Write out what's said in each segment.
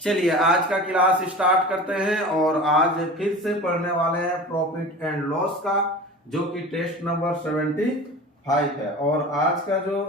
चलिए आज का क्लास स्टार्ट करते हैं और आज फिर से पढ़ने वाले हैं प्रॉफिट एंड लॉस का, जो कि टेस्ट नंबर 75 है। और आज का जो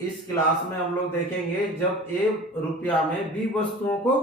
इस क्लास में हम लोग देखेंगे, जब ए रुपया में बी वस्तुओं को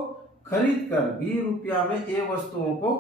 खरीद कर बी रुपया में ए वस्तुओं को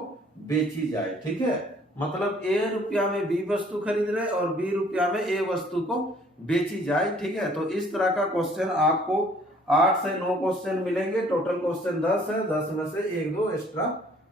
बेची जाए। ठीक है, मतलब ए रुपया में बी वस्तु खरीद रहे और बी रुपया में ए वस्तु को बेची जाए। ठीक है, तो इस तरह का क्वेश्चन आपको 8 से 9 क्वेश्चन मिलेंगे। टोटल क्वेश्चन 10 है, 10 में से 1-2 एक्स्ट्रा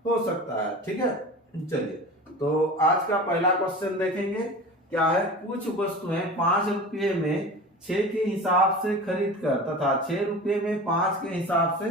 हो सकता है। ठीक है, चलिए तो आज का पहला क्वेश्चन देखेंगे। क्या है, कुछ वस्तुएं 5 रुपये में 6 के हिसाब से खरीद कर तथा 6 रुपये में 5 के हिसाब से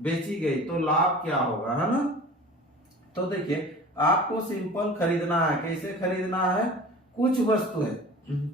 बेची गई तो लाभ क्या होगा, है ना। तो देखिए आपको सिंपल खरीदना है। कैसे खरीदना है, कुछ वस्तुएं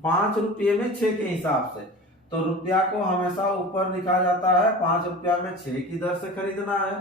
5 रुपये में 6 के हिसाब से, तो रुपया को हमेशा ऊपर लिखा जाता है। 5 रुपया में 6 की दर से खरीदना है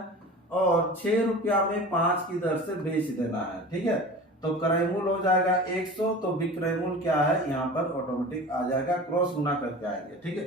और 6 रुपया में 5 की दर से बेच देना है। ठीक है, तो क्रय मूल्य हो जाएगा 100, तो विक्रय मूल्य क्या है यहाँ पर ऑटोमेटिक आ जाएगा, क्रॉस गुना करके आएंगे। ठीक है,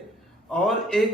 और एक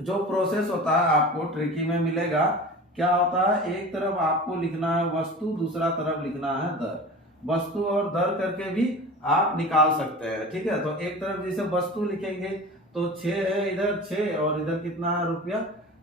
जो प्रोसेस होता है आपको ट्रिकी में मिलेगा। क्या होता है, एक तरफ आपको लिखना है वस्तु, दूसरा तरफ लिखना है दर। वस्तु और दर करके भी आप निकाल सकते हैं। ठीक है, तो एक तरफ जैसे वस्तु लिखेंगे तो 6 है, इधर 6 और इधर कितना है रुपया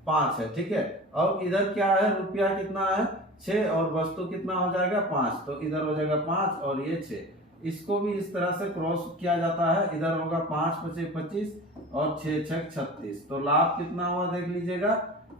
5 है। ठीक है, और इधर क्या है, रुपया कितना है 6 और वस्तु कितना हो जाएगा 5, तो इधर हो जाएगा 5 और ये 6। इसको भी इस तरह से क्रॉस किया जाता है। इधर होगा 5 × 5 = 25 और 6 × 6 = 36। तो लाभ कितना हुआ देख लीजिएगा,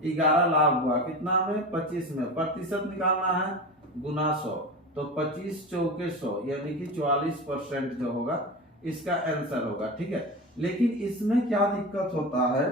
11 लाभ हुआ। कितना में 25 में प्रतिशत निकालना है गुना 100, तो 25 चौके 100 यानी कि 44% जो होगा इसका आंसर होगा। ठीक है, लेकिन इसमें क्या दिक्कत होता है,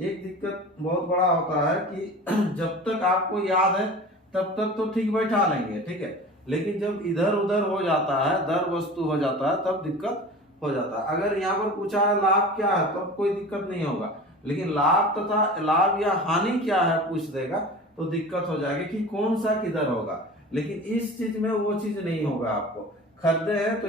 एक दिक्कत बहुत बड़ा होता है कि जब तक आपको याद है तब तक तो ठीक बैठा लेंगे। ठीक है, लेकिन जब इधर उधर हो जाता है, दर वस्तु हो जाता है, तब दिक्कत हो जाता है। अगर यहाँ पर पूछा है लाभ क्या है तब कोई दिक्कत नहीं होगा, लेकिन लाभ तथा लाभ या हानि क्या है पूछ देगा तो दिक्कत हो जाएगी कि कौन सा किधर होगा। लेकिन इस चीज में वो चीज नहीं होगा। आपको खरीदे हैं तो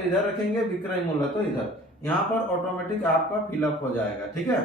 इधर रखेंगे, विक्रय मूल्य तो इधर, यहाँ पर ऑटोमेटिक आपका फिलअप हो जाएगा। ठीक है,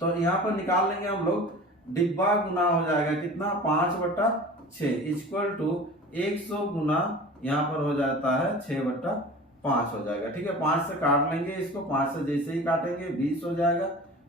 तो यहाँ पर निकाल लेंगे हम लोग, डिब्बा गुना हो जाएगा कितना 5/6 = 100 गुना यहाँ पर हो जाता है 6/5 हो जाएगा। ठीक है, 5 से काट लेंगे इसको, 5 से जैसे ही काटेंगे 20 हो जाएगा,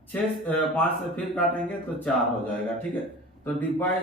5 से फिर काटेंगे तो 4 हो जाएगा। ठीक है, तो डिब्बा =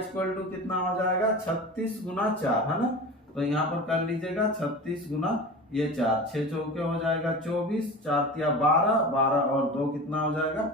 कितना हो जाएगा 36 × 4, है ना। तो यहाँ पर कर लीजिएगा 36 गुना ये 4, 6 चौके हो जाएगा 24, 4 × 12, 12 और 2 कितना हो जाएगा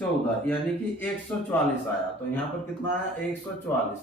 14, यानी कि 144 आया। तो यहाँ पर कितना आया 144।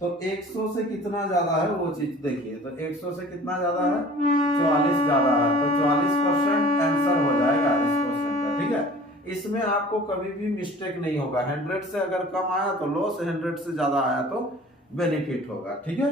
तो 100 से कितना ज्यादा है वो चीज देखिए, तो 100 से कितना ज्यादा है 44 ज्यादा है, तो 44% आंसर हो जाएगा इस क्वेश्चन का। ठीक है, इसमें आपको कभी भी मिस्टेक नहीं होगा। 100 से अगर कम आया तो लॉस, 100 से ज्यादा आया तो बेनिफिट होगा। ठीक है,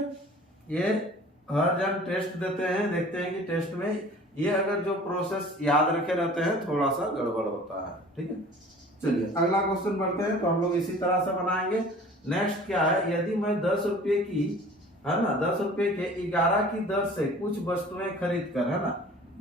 ये हर जन टेस्ट देते हैं, देखते हैं कि टेस्ट में ये अगर जो प्रोसेस याद रखे रहते हैं थोड़ा सा गड़बड़ होता है। ठीक है, चलिए अगला क्वेश्चन बढ़ते हैं। तो हम लोग इसी तरह से बनाएंगे। नेक्स्ट क्या है, यदि मैं 10 रुपये की, है ना, 10 रुपये के 11 की दर से कुछ वस्तुएं खरीद कर, है ना,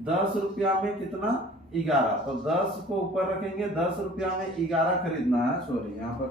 10 रुपया में कितना 11, तो 10 को ऊपर रखेंगे, 10 रुपया में 11 खरीदना है। सॉरी, यहाँ पर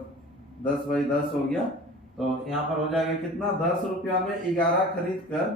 10/10 हो गया, तो यहाँ पर हो जाएगा कितना 10 रुपया में 11 खरीद कर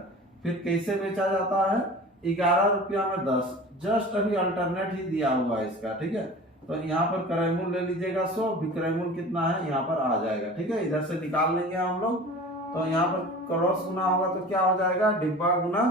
फिर कैसे बेचा जाता है 11 रुपया में 10। जस्ट अभी अल्टरनेट ही दिया हुआ है इसका। ठीक है, तो यहाँ पर क्रय मूल्य ले लीजिएगा 100, विक्रय मूल्य कितना है यहाँ पर आ जाएगा। ठीक है, इधर से निकाल लेंगे हम लोग, तो यहाँ पर क्रॉस गुना होगा तो क्या हो जाएगा, डिब्बा गुना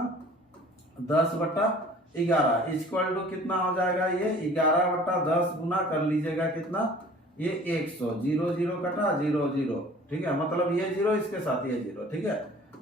10/11 = कितना हो जाएगा, ये 11/10 गुना कर लीजिएगा कितना, ये 100, 0 0 कटा 0 0। ठीक है, मतलब ये 0 इसके साथ ये 0। ठीक है,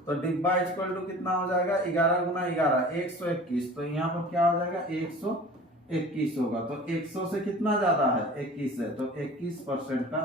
तो डिब्बा = कितना हो जाएगा 11 × 11 121, तो यहाँ पर क्या हो जाएगा 121 होगा। तो 100 से कितना ज्यादा है 21 है, तो 21% का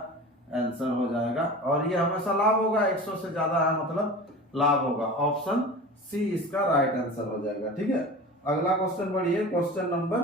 आंसर हो जाएगा। और ये हमेशा लाभ होगा, 100 से ज्यादा है मतलब लाभ होगा। ऑप्शन सी इसका राइट आंसर हो जाएगा। ठीक है, अगला क्वेश्चन बढ़िए, क्वेश्चन नंबर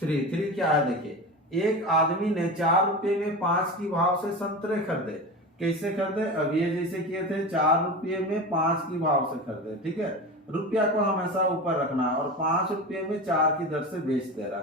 3 क्या है देखिए। एक आदमी ने 4 रुपये में 5 की भाव से संतरे खरीदे। कैसे खरीदे, अब ये जैसे किए थे 4 रुपये में 5 की भाव से खरीदे। ठीक है, रुपया को हमेशा ऊपर रखना है और 5 रुपये में 4 की दर से बेच दे रहा।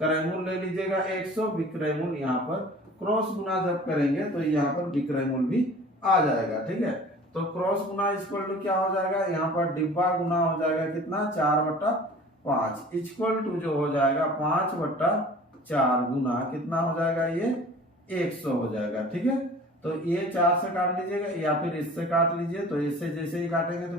क्रय मूल्य ले लीजिएगा 100, विक्रय मूल्य यहाँ पर क्रॉस गुना जब करेंगे तो यहाँ पर विक्रय मूल्य भी आ जाएगा, ठीक है। तो क्रॉस गुना इक्वल टू क्या हो जाएगा, यहाँ पर डिब्बा गुना हो जाएगा कितना 4/5 इक्वल टू जो हो जाएगा 5/4 गुना कितना हो जाएगा ये 100 हो जाएगा, ठीक है। तो ये 4 से काट लीजिएगा या फिर इससे काट लीजिए, तो इससे जैसे ही काटेंगे तो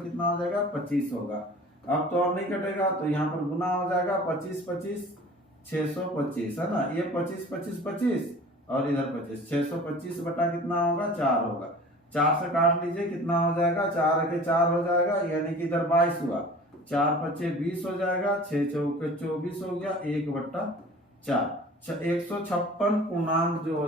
कितना हो जाएगा 25 होगा। अब तो और नहीं कटेगा तो यहाँ पर गुना हो जाएगा 25/25 625 है ना, ये 25/25 और इधर 25 625 बटा कितना होगा 4 होगा। 4 से काट लीजिए कितना हो जाएगा 4 के 4 हो जाएगा, यानी कि इधर 22 हुआ, 4×5 = 20 हो जाएगा, 6×4 = 24 हो गया 1/4 156 पूर्णांक जो हो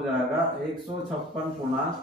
जाएगा 156 पूर्णांक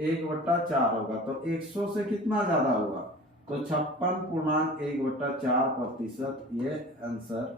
1/4 होगा। तो 100 से कितना ज्यादा होगा तो 56 पूर्णांक 1/4% ये आंसर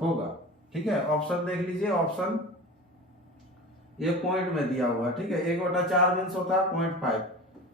होगा, ठीक है। ऑप्शन देख लीजिए, ऑप्शन ये पॉइंट में दिया हुआ, ठीक है। 1/4 मीन्स होता है 0.5,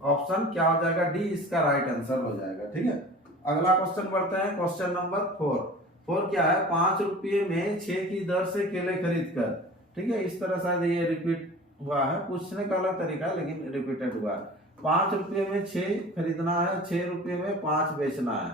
ऑप्शन क्या हो जाएगा डी इसका राइट आंसर हो जाएगा, ठीक है। अगला क्वेश्चन बढ़ते हैं, क्वेश्चन नंबर 4 क्या है, 5 रुपये में 6 की दर से केले खरीद कर, ठीक है। इस तरह शायद ये रिपीट हुआ है, पूछने का अलग तरीका है लेकिन रिपीटेड हुआ है। 5 रुपये में 6 खरीदना है, 6 रुपये में 5 बेचना है,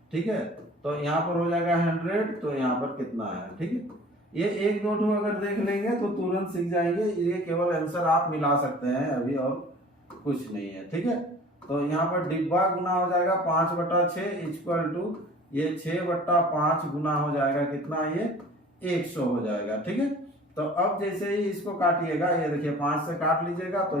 ठीक है। तो यहाँ पर हो जाएगा 100, तो यहाँ पर कितना है, ठीक है। ये 1-2 अगर देख लेंगे तो तुरंत सीख जाएंगे, ये केवल आंसर आप मिला सकते हैं अभी और कुछ नहीं है, ठीक है। तो यहाँ पर डिब्बा गुना हो जाएगा 5/6 इक्वल टू ये 6/5 गुना हो जाएगा कितना ये 100 हो जाएगा, ठीक है। तो अब जैसे ही इसको काटिएगा, ये देखिए 5 से काट लीजिएगा तो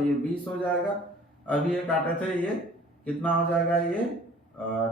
ये 20 हो जाएगा, अभी ये काटे थे ये कितना हो जाएगा ये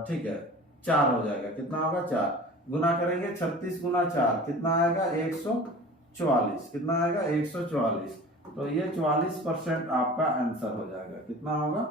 ठीक है 4 हो जाएगा, कितना होगा 4 गुना करेंगे 36 × 4 कितना आएगा 144, कितना आएगा 144, तो ये 44% आपका आंसर हो जाएगा, कितना होगा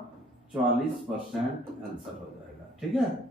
44% आंसर हो जाएगा, ठीक है।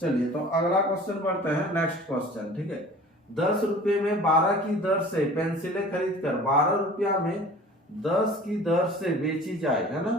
चलिए तो अगला क्वेश्चन पढ़ते हैं, नेक्स्ट क्वेश्चन, ठीक है। 10 रुपये में 12 की दर से पेंसिलें खरीद कर 12 रुपया में 10 की दर से बेची जाए, है ना,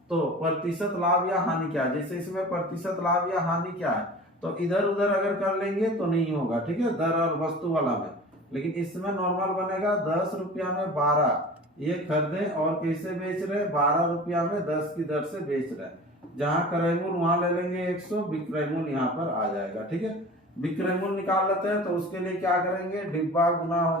तो प्रतिशत लाभ या हानि क्या है। जैसे इसमें प्रतिशत लाभ या हानि क्या है, तो इधर उधर अगर कर लेंगे तो नहीं होगा, ठीक है, दर और वस्तु वाला में। लेकिन इसमें नॉर्मल बनेगा 10 रुपया में 12 ये खरीदे और कैसे बेच रहे 12 रुपया में 10 की दर से बेच रहे हैं। जहां क्रय मूल्य वहां ले लेंगे 100, विक्रय मूल्य यहाँ पर आ जाएगा, ठीक है। विक्रय मूल्य निकाल लेते हैं, तो उसके लिए क्या करेंगे, डिब्बा गुना हो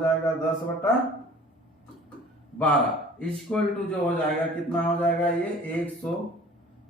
जाएगा 10/12 इक्वल टू जो हो जाएगा कितना हो जाएगा ये 100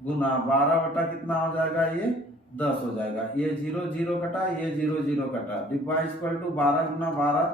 गुना 12 कितना हो जाएगा ये 10 हो जाएगा, ये 0 0 कटा, ये 0 0 कटा, डिब्बा इक्वल टू 12 × 12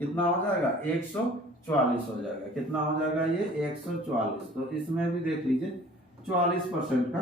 कितना हो जाएगा 144 हो जाएगा, कितना हो जाएगा ये 144। तो इसमें भी देख लीजिए 44% का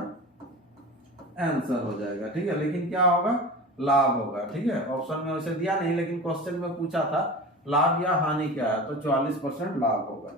आंसर हो जाएगा, ठीक है। लेकिन क्या होगा लाभ होगा, ठीक है। ऑप्शन में वैसे दिया नहीं लेकिन क्वेश्चन में पूछा था लाभ या हानि क्या है, तो 44% लाभ होगा।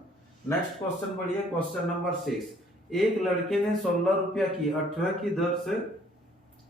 नेक्स्ट क्वेश्चन बढ़िए, क्वेश्चन नंबर 6। एक लड़के ने 16 रुपया की 18 की दर से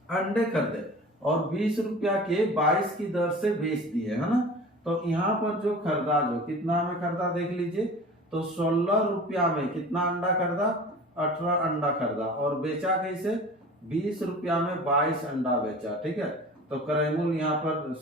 अंडे खरीदे और 20 रुपया के 22 की दर से बेच दिए, है ना। तो यहाँ पर जो खरीदा, जो कितना में खरीदा देख लीजिए, तो 16 रुपया में कितना अंडा खरीदा 18 अंडा खरीदा और बेचा कैसे 20 रुपया में 22 अंडा बेचा, ठीक है। तो क्रय मूल्य यहाँ पर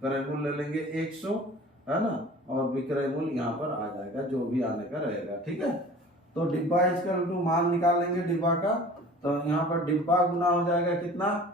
क्रय मूल्य ले लेंगे 100, है ना, और विक्रय मूल्य यहाँ पर आ जाएगा जो भी आने का रहेगा, ठीक है। तो डिब्बा इक्वल टू मान निकाल लेंगे डिब्बा का, तो यहाँ पर डिब्बा गुना हो जाएगा कितना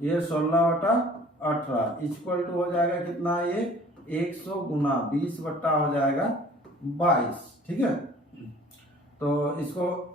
ये 16/18 इक्वल टू हो जाएगा कितना ये 100 गुना 20 बट्टा हो जाएगा 22, ठीक है। तो इसको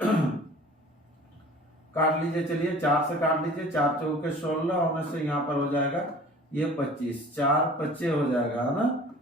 काट लीजिए, चलिए 4 से काट लीजिए, 4 चौके 16 होने से यहाँ पर हो जाएगा ये 25, 4 5 हो जाएगा, है ना,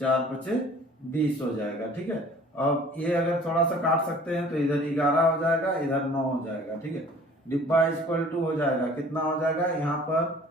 4 5 20 हो जाएगा, ठीक है। अब ये अगर थोड़ा सा काट सकते हैं तो इधर 11 हो जाएगा, इधर 9 हो जाएगा, ठीक है। डिब्बा इक्वल टू हो जाएगा कितना हो जाएगा यहाँ पर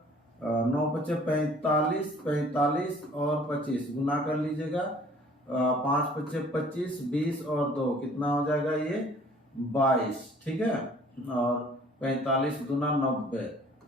9 5 45, 45 और 25 गुना कर लीजिएगा, 5 5 25, 20 और 2 कितना हो जाएगा ये 22, ठीक है। और 45 गुना 90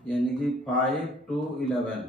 यानी कि 5 2 11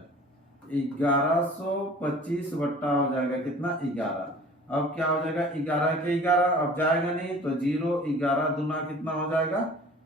1125 बट्टा हो जाएगा कितना 11। अब क्या हो जाएगा 11 के 11, अब जाएगा नहीं तो 0 11 दूना कितना हो जाएगा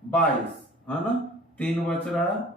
22, है ना, 3 बच रहा है,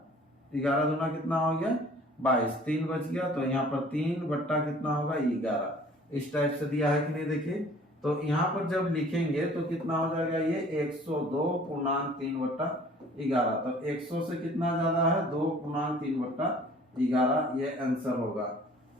11 दूना कितना हो गया 22, 3 बच गया, तो यहाँ पर 3 बट्टा कितना होगा 11। इस टाइप से दिया है कि नहीं, देखिए तो यहाँ पर जब लिखेंगे तो कितना हो जाएगा ये 102.3/11। तो 100 से कितना ज्यादा है 2.3/11, ये आंसर होगा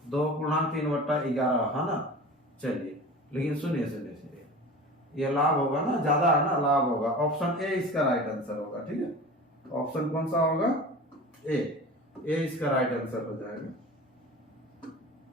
2.3/11 है ना। चलिए लेकिन सुनिए सुनिए सुनिए, ये लाभ होगा ना, ज्यादा है ना, लाभ होगा। ऑप्शन ए इसका राइट आंसर होगा। ठीक है, ऑप्शन कौन सा होगा, ए इसका राइट आंसर हो जाएगा।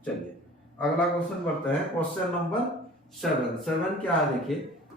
चलिए अगला क्वेश्चन बढ़ते हैं, क्वेश्चन नंबर 7 क्या है देखिए,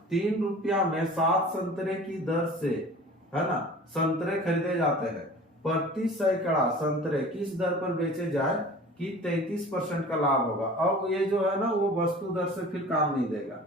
3 रुपया में 7 संतरे की दर से, है ना, संतरे खरीदे जाते हैं। प्रति सैकड़ा संतरे किस दर पर बेचे जाए कि 33% का लाभ होगा। अब ये जो है ना वो वस्तु दर से फिर काम नहीं देगा,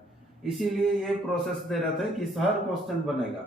इसीलिए ये प्रोसेस दे रहे थे कि हर क्वेश्चन बनेगा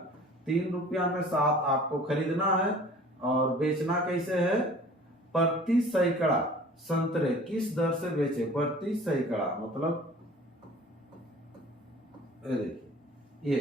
3 रुपया में 7 आपको खरीदना है और बेचना कैसे है, प्रति सैकड़ा संतरे किस दर से बेचे, प्रति सैकड़ा मतलब देखिए ये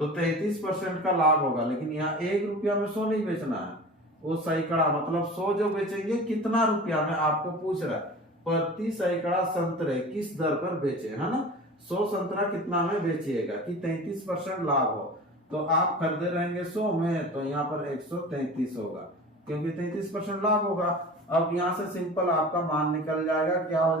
तो 33% का लाभ होगा। लेकिन यहाँ 1 रुपया में 100 नहीं बेचना है, वो सैकड़ा मतलब 100 जो बेचेंगे कितना रुपया में आपको पूछ रहा है, प्रति सैकड़ा संतरे किस दर पर बेचे, है ना। 100 संतरा कितना में बेचिएगा कि 33% लाभ हो, तो आप खरीदे रहेंगे 100 में, तो यहाँ पर 133 होगा क्योंकि 33% लाभ होगा। अब यहाँ से सिंपल आपका मान निकल जाएगा, क्या हो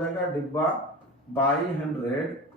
जाएगा, डिब्बा बाई 100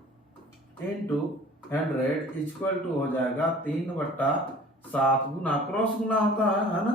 इंटू 100 इक्वल टू हो जाएगा 3/7 गुना क्रॉस गुना होता है ना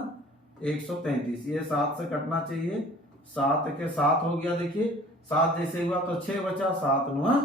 133। ये 7 से कटना चाहिए, 7 के 7 हो गया, देखिए 7 जैसे हुआ तो 6 बचा, 7 9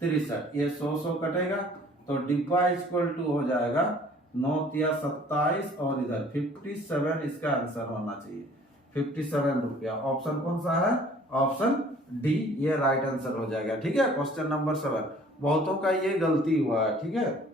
63, ये 100 कटेगा तो डिब्बा इक्वल टू हो जाएगा 9 तिया 27 और इधर 57, इसका आंसर होना चाहिए 57 रुपया। ऑप्शन कौन सा है, ऑप्शन डी, ये राइट आंसर हो जाएगा। ठीक है, क्वेश्चन नंबर 7 बहुतों का ये गलती हुआ है। ठीक है,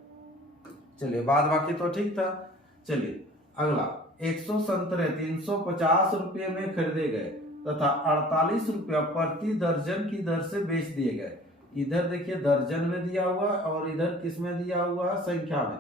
चलिए बाद बाकी तो ठीक था। चलिए अगला, 100 संतरे 350 रुपये में खरीदे गए तथा 48 रुपया प्रति दर्जन की दर से बेच दिए गए। इधर देखिए दर्जन में दिया हुआ और इधर किस में दिया हुआ है, संख्या में।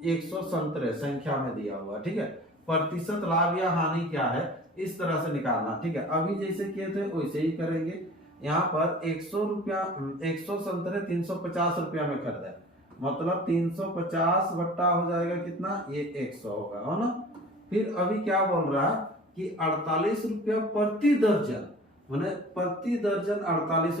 100 संतरे संख्या में दिया हुआ। ठीक है, प्रतिशत लाभ या हानि क्या है इस तरह से निकालना। ठीक है, अभी जैसे किए थे वैसे ही करेंगे। यहाँ पर 100 संतरे 350 रुपया में खरीदा, मतलब 350 बट्टा हो जाएगा कितना, ये 100 होगा, है ना। फिर अभी क्या बोल रहा है कि 48 रुपया प्रति दर्जन, मैंने प्रति दर्जन 48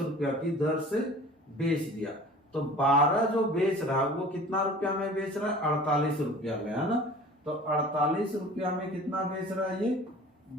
रुपया की दर से बेच दिया। तो 12 जो बेच रहा है वो कितना रुपया में बेच रहा है, 48 रुपया में, है ना। तो 48 रुपया में कितना बेच रहा है, ये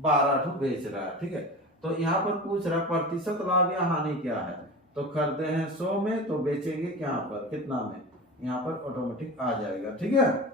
12 बेच रहा है। ठीक है, तो यहाँ पर पूछ रहा है प्रतिशत लाभ या हानि क्या है, तो खरीदे हैं 100 में तो बेचेंगे क्या पर कितना में, यहाँ पर ऑटोमेटिक आ जाएगा। ठीक है,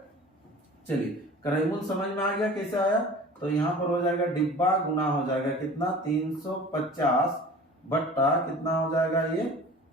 चलिए करैमुल समझ में आ गया कैसे आया। तो यहाँ पर हो जाएगा डिब्बा गुना हो जाएगा कितना 350 बट्टा कितना हो जाएगा ये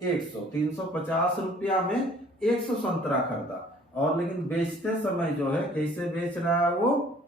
100। 350 रुपया में 100 संतरा खरीदा और लेकिन बेचते समय जो है कैसे बेच रहा है वो,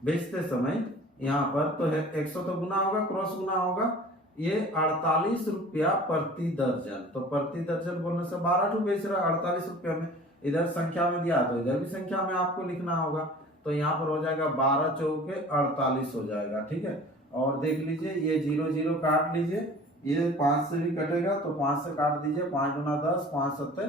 बेचते समय यहाँ पर तो है 100 तो गुना होगा, क्रॉस गुना होगा, ये 48 रुपया प्रति दर्जन। तो प्रति दर्जन बोलने से 12 बेच रहा है 48 रुपया में, इधर संख्या में दिया तो इधर भी संख्या में आपको लिखना होगा। तो यहाँ पर हो जाएगा 12 चौके 48 हो जाएगा। ठीक है, और देख लीजिए ये 0 0 काट लीजिए, ये 5 से भी कटेगा तो 5 से काट दीजिए, 5 गुना 10 5 7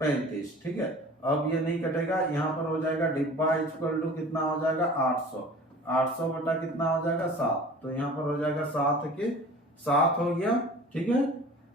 35। ठीक है, अब ये नहीं कटेगा, यहाँ पर हो जाएगा डिब्बा इक्वल टू कितना हो जाएगा 800 बटा कितना हो जाएगा 7। तो यहाँ पर हो जाएगा 7 के 7 हो गया। ठीक है,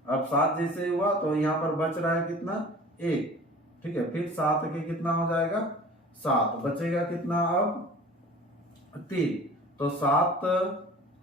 अब 7 जैसे हुआ तो यहाँ पर बच रहा है कितना 1। ठीक है, फिर 7 के कितना हो जाएगा 7, बचेगा कितना अब 3। तो 7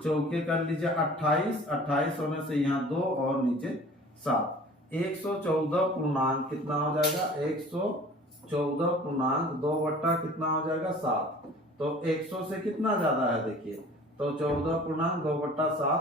चौके कर लीजिए 28, 28 होने से यहाँ 2 और नीचे 7, 114 पूर्णांक कितना हो जाएगा 114 पूर्णांक 2 बट्टा कितना हो जाएगा 7। तो 100 से कितना ज्यादा है देखिए, तो 14 पूर्णांक 2 बट्टा 7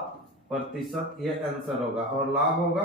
प्रतिशत, ये आंसर होगा। और लाभ होगा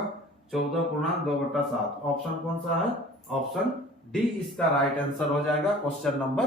14 पूर्णांक 2 बट्टा 7। ऑप्शन कौन सा है, ऑप्शन डी इसका राइट आंसर हो जाएगा क्वेश्चन नंबर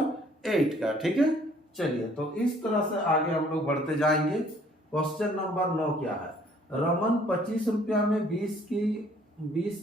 8 का। ठीक है, चलिए तो इस तरह से आगे हम लोग बढ़ते जाएंगे। क्वेश्चन नंबर 9 क्या है, रमन 25 रुपया में 20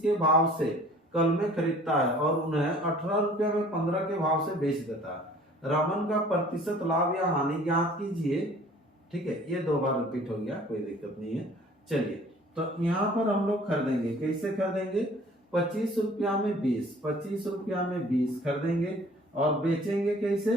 के भाव से कलमे खरीदता है और उन्हें 18 रुपया में 15 के भाव से बेच देता है। रमन का प्रतिशत लाभ या हानि ज्ञात कीजिए। ठीक है, ये 2 बार रिपीट हो गया, कोई दिक्कत नहीं है। चलिए तो यहाँ पर हम लोग खरीदेंगे, कैसे खरीदेंगे, 25 रुपया में 20, 25 रुपया में 20 खरीदेंगे और बेचेंगे कैसे,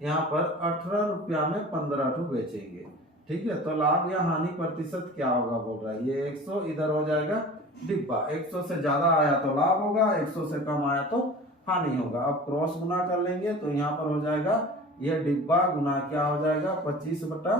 यहाँ पर 18 रुपया में 15 ठू बेचेंगे। ठीक है, तो लाभ या हानि प्रतिशत क्या होगा बोल रहा है, ये 100 इधर हो जाएगा डिब्बा, 100 से ज्यादा आया तो लाभ होगा, 100 से कम आया तो हानि होगा। अब क्रॉस गुना कर लेंगे तो यहाँ पर हो जाएगा ये डिब्बा गुना क्या हो जाएगा 25 बटा,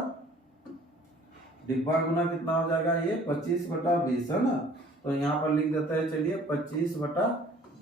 डिब्बा गुना कितना हो जाएगा ये 25 बटा 20 है ना, तो यहाँ पर लिख देते हैं चलिए 25 बटा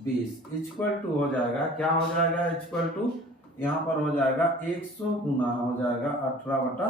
20 इक्वल टू हो जाएगा, क्या हो जाएगा इक्वल टू, यहाँ पर हो जाएगा 100 गुना हो जाएगा 18 बटा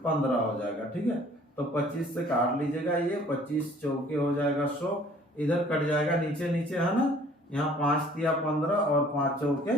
15 हो जाएगा। ठीक है, तो 25 से काट लीजिएगा, ये 25 चौके हो जाएगा 100, इधर कट जाएगा नीचे नीचे है ना, यहाँ 5 दिया 15 और 5 चौके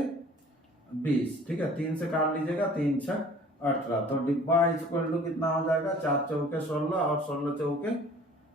20। ठीक है, 3 से काट लीजिएगा, 3 छक 18, तो डिब्बा इक्वल टू कितना हो जाएगा 4 चौके 16 और 16 चौके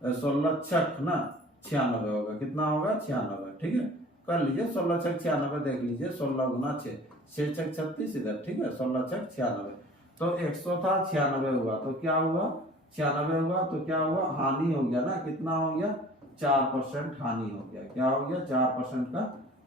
16 छक ना 96 होगा, कितना होगा 96। ठीक है, कर लीजिए 16 छक 96 देख लीजिए, 16 गुना 6, 6 छक 36 इधर। ठीक है, 16 छक 96, तो 100 था 96 हुआ, तो क्या हुआ 96 हुआ, तो क्या हुआ हानि हो गया ना, कितना हो गया 4% हानि हो गया, क्या हो गया 4% का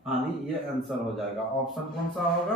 हानि, ये आंसर हो जाएगा। ऑप्शन कौन सा होगा,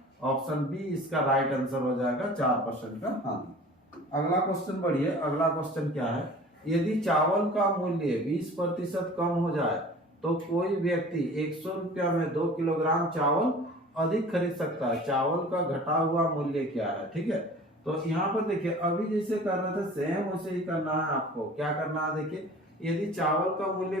ऑप्शन बी इसका राइट आंसर हो जाएगा 4% का हानि। अगला क्वेश्चन बढ़िए, अगला क्वेश्चन क्या है, यदि चावल का मूल्य 20% कम हो जाए तो कोई व्यक्ति 100 रुपया में 2 किलोग्राम चावल अधिक खरीद सकता है, चावल का घटा हुआ मूल्य क्या है। ठीक है, तो यहाँ पर देखिए अभी जैसे कर रहे थे सेम वैसे ही करना है आपको, क्या करना है देखिए, यदि चावल का मूल्य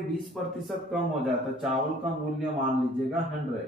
20% कम हो जाए तो चावल का मूल्य मान लीजिएगा 100,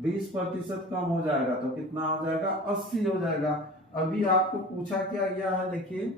20% कम हो जाएगा तो कितना हो जाएगा 80 हो जाएगा। अभी आपको पूछा क्या गया है, देखिए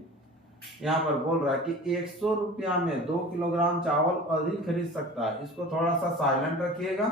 यहाँ पर बोल रहा है कि 100 रुपया में 2 किलोग्राम चावल अधिक खरीद सकता है, इसको थोड़ा सा साइलेंट रखिएगा।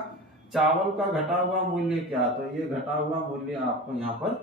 चावल का घटा हुआ मूल्य क्या, तो ये घटा हुआ मूल्य आपको यहाँ पर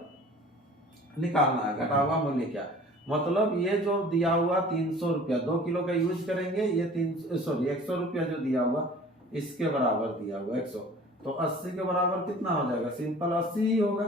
निकालना है, घटा हुआ मूल्य क्या, मतलब ये जो दिया हुआ 300 रुपया 2 किलो का यूज करेंगे, ये 100 रुपया जो दिया हुआ इसके बराबर दिया हुआ 100, तो 80 के बराबर कितना हो जाएगा, सिंपल 80 ही होगा।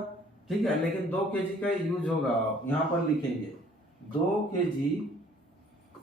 ठीक है, लेकिन 2 केजी का यूज होगा, यहाँ पर लिखेंगे 2 केजी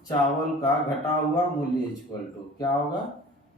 चावल का घटा हुआ मूल्य इक्वल टू क्या होगा,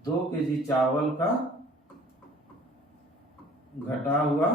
2 केजी चावल का घटा हुआ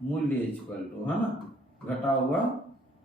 मूल्य इक्वल टू है ना, घटा हुआ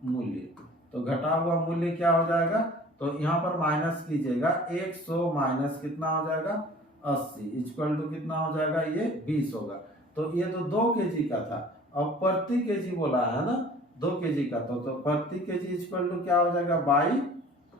मूल्य, तो घटा हुआ मूल्य क्या हो जाएगा, तो यहाँ पर माइनस कीजिएगा 100 माइनस कितना हो जाएगा 80 इक्वल टू कितना हो जाएगा ये 20 होगा। तो ये तो 2 केजी का था, अब प्रति केजी बोला है ना 2 केजी का, तो प्रति केजी इक्वल टू क्या हो जाएगा बाई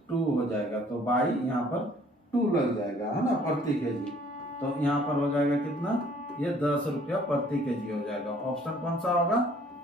2 हो जाएगा, तो बाई यहाँ पर 2 लग जाएगा है ना प्रति केजी, तो यहाँ पर हो जाएगा कितना ये 10 रुपया प्रति केजी हो जाएगा। ऑप्शन कौन सा होगा,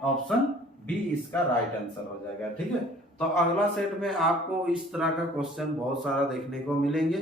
ऑप्शन बी इसका राइट आंसर हो जाएगा। ठीक है, तो अगला सेट में आपको इस तरह का क्वेश्चन बहुत सारा देखने को मिलेंगे।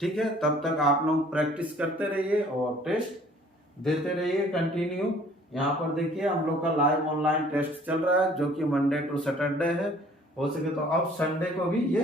ठीक है, तब तक आप लोग प्रैक्टिस करते रहिए और टेस्ट देते रहिए कंटिन्यू। यहाँ पर देखिए हम लोग का लाइव ऑनलाइन टेस्ट चल रहा है जो कि मंडे टू सैटरडे है, हो सके तो अब संडे को भी ये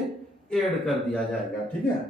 ऐड कर दिया जाएगा। ठीक है,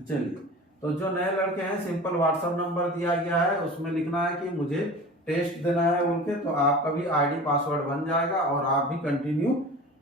चलिए, तो जो नए लड़के हैं सिंपल व्हाट्सएप नंबर दिया गया है उसमें लिखना है कि मुझे टेस्ट देना है बोल के, तो आपका भी आईडी पासवर्ड बन जाएगा और आप भी कंटिन्यू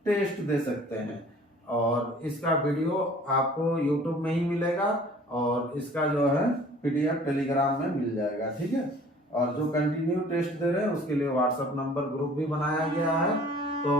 टेस्ट दे सकते हैं। और इसका वीडियो आपको यूट्यूब में ही मिलेगा और इसका जो है पीडीएफ टेलीग्राम में मिल जाएगा। ठीक है, और जो कंटिन्यू टेस्ट दे रहे हैं उसके लिए व्हाट्सएप नंबर ग्रुप भी बनाया गया है। तो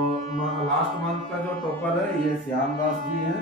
लास्ट मंथ का जो टॉपर है ये श्याम दास जी हैं।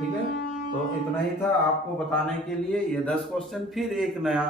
ठीक है, तो इतना ही था आपको बताने के लिए, ये 10 क्वेश्चन फिर एक नया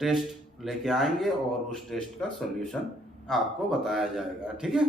टेस्ट लेके आएंगे और उस टेस्ट का सॉल्यूशन आपको बताया जाएगा। ठीक है।